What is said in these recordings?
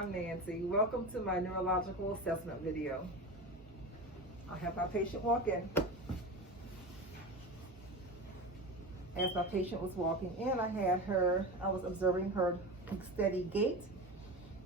I'm Nancy. Welcome to my neurological assessment video. I'll have my patient walk in. As my patient was walking in, I was observing her steady gait,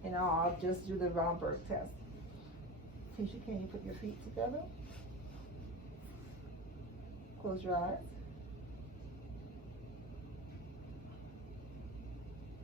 and I'll just do the Romberg test. Tisha, can you put your feet together? Close your eyes.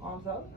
Arms up.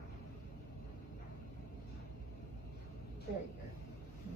Very good.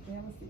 Again, let's see.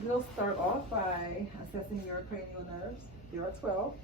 We'll start off by assessing your cranial nerves. There are 12.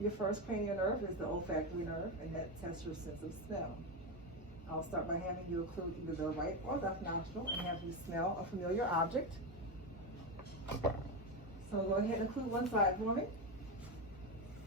Your first cranial nerve is the olfactory nerve, and that tests your sense of smell. I'll start by having you occlude either the right or left nostril and have you smell a familiar object. So go ahead and occlude one side for me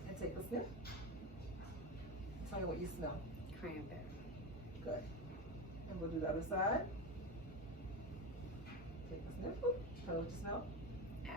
and take a sniff. Tell me what you smell. Cranberry. Good. And we'll do the other side. Take a sniff. Tell me what you smell.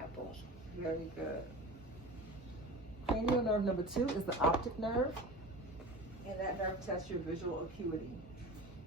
Apple. Very good. Cranial nerve number 2 is the optic nerve, and that nerve tests your visual acuity.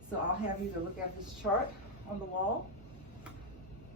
So I'll have you to look at this chart on the wall.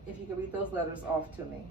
If you can read those letters off to me.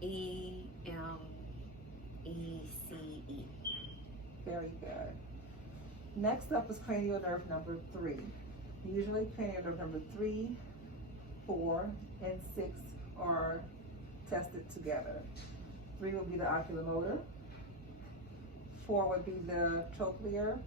E-M-E-C-E. Very good. Next up is cranial nerve number 3. Usually cranial nerve number 3, 4, and 6 are tested together. 3 would be the oculomotor, 4 would be the trochlear,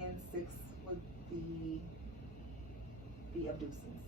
and 6 would be the abducens.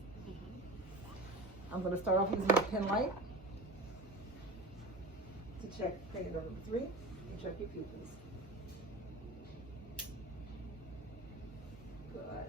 I'm going to start off using the pen light to check cranial nerve number 3 and check your pupils. Good.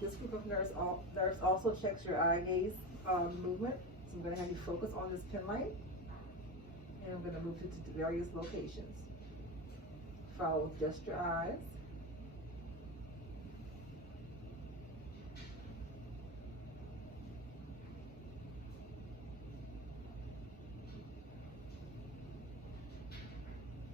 This group of nerves also checks your eye gaze movement. So I'm going to have you focus on this pen light, and I'm going to move it to various locations. Follow with just your eyes.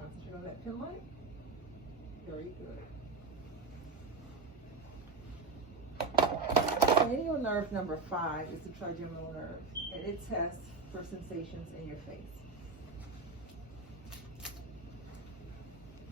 Concentrate on that pen light. Very good. Cranial nerve number 5 is the trigeminal nerve, and it tests for sensations in your face.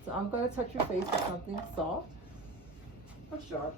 So I'm going to touch your face with something soft or sharp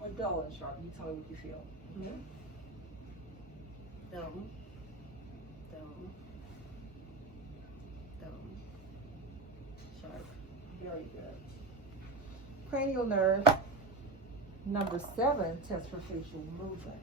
or dull and sharp. You tell me what you feel. Okay? Dull. Dull. Dull. Sharp. Very good. Cranial nerve number 7 tests for facial movement.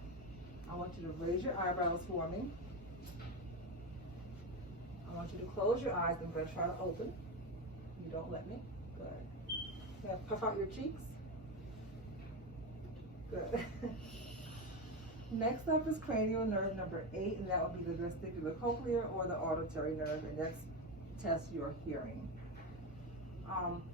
I want you to raise your eyebrows for me. I want you to close your eyes. I'm going to try to open. You don't let me. Good. Now puff out your cheeks. Good. Next up is cranial nerve number 8, and that will be the vestibulocochlear or the auditory nerve, and that tests your hearing.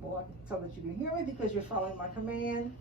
Well, I can tell that you can hear me because you're following my command,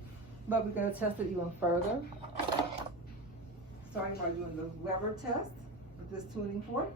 but we're going to test it even further. Starting by doing the Weber test with this tuning fork.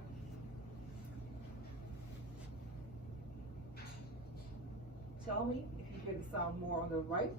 Tell me if you hear the sound more on the right,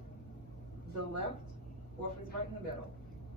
the left, or if it's right in the middle.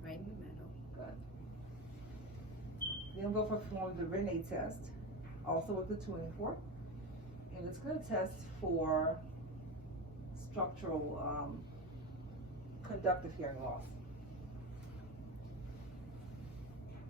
Right in the middle. Good. Then we'll perform the Rene test, also with the tuning fork. And it's going to test for structural conductive hearing loss.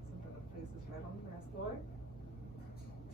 So I'm going to place this right on the mastoid.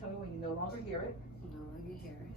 Tell me when you no longer hear it. No longer hear it.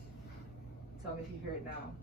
Tell me if you hear it now.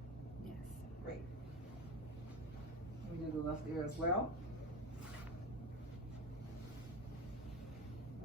Yes. Great. We do the left ear as well.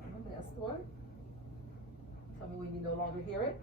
On the mastoid. Tell me when you no longer hear it.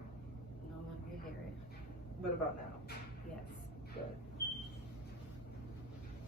No longer hear it. What about now? Yes. Good.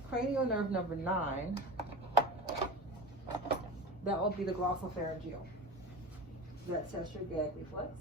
Cranial nerve number 9. That will be the glossopharyngeal. That tests your gag reflex.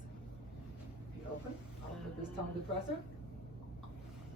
If you open, I'll put this tongue depressor.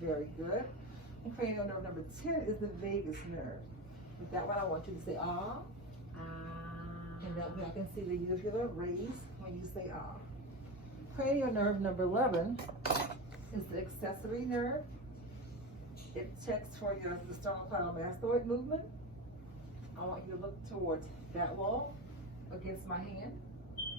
Very good. And cranial nerve number 10 is the vagus nerve. With that one, I want you to say ah. Ah. And that way I can see the uvular raise when you say ah. Cranial nerve number 11 is the accessory nerve. It checks for your the sternocleidomastoid movement. I want you to look towards that wall against my hand,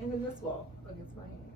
and then this wall against my hand.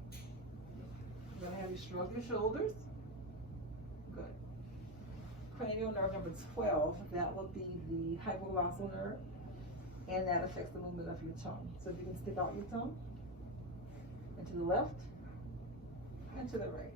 I'm gonna have you shrug your shoulders. Good. Cranial nerve number 12, that will be the hypoglossal nerve, and that affects the movement of your tongue. So if you can stick out your tongue, and to the left, and to the right.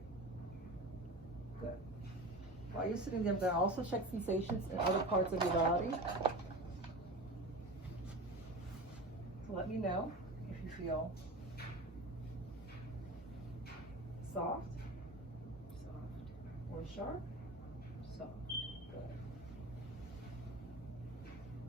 Good. While you're sitting there, I'm going to also check sensations in other parts of your body. So let me know if you feel soft, or sharp. Soft. Good.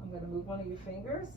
I'm going to move one of your fingers.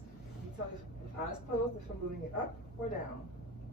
You tell me if eyes closed, if I'm moving it up or down.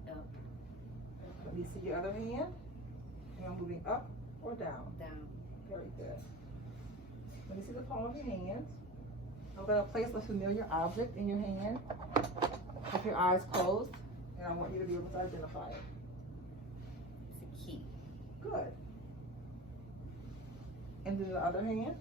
Up. Let me see your other hand. And I'm moving up or down. Down. Very good. Let me see the palm of your hand. I'm going to place a familiar object in your hand with your eyes closed, and I want you to be able to identify it. It's a key. Good. And then the other hand.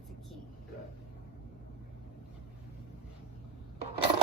It's a key. Good.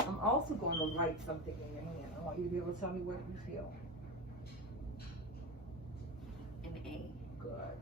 I'm also going to write something in your hand. I want you to be able to tell me what you feel. An A. Good.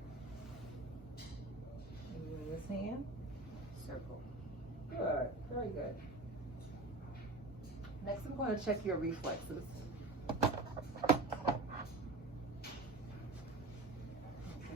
And then in this hand. Circle. Good. Very good. Next, I'm going to check your reflexes. Give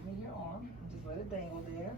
me your arm and just let it dangle there.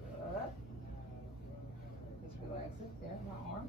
Good. Just relax it. There, my arm.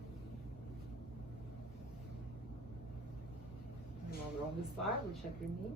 And over on this side, we'll check your knee.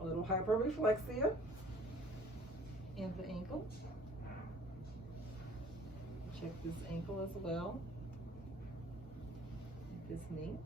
A little hyperreflexia. And the ankle. Check this ankle as well. This knee.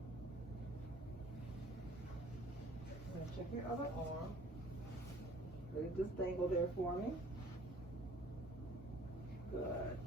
I'm going to check your other arm. Let it just dangle there for me. Good.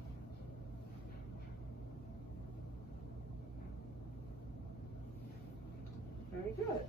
Very good.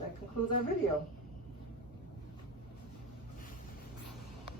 That concludes our video.